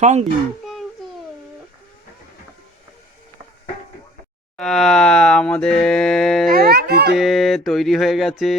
সঙ্গী আমাদের পিঠে তৈরি হয়ে গেছে।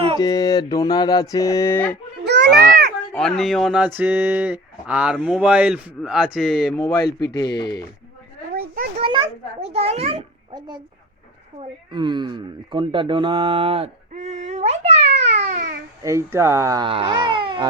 পিঠে ডোনার আছে, অনিয়ন আছে, আর মোবাইল আছে। মোবাইল পিঠে কোনটা ডোনাট? এইটা।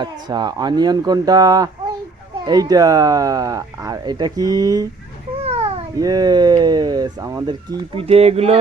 আচ্ছা, অনিয়ন কোনটা? এইটা। আর এটা কি? ইয়েস, আমাদের কি পিঠে এগুলো?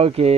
ওকে,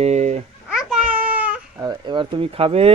এবার তুমি খাবে।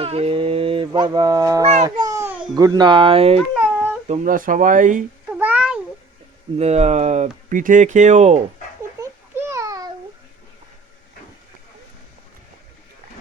ওকে, বাই বাই, গুড নাইট। তোমরা সবাই পিঠে খেও।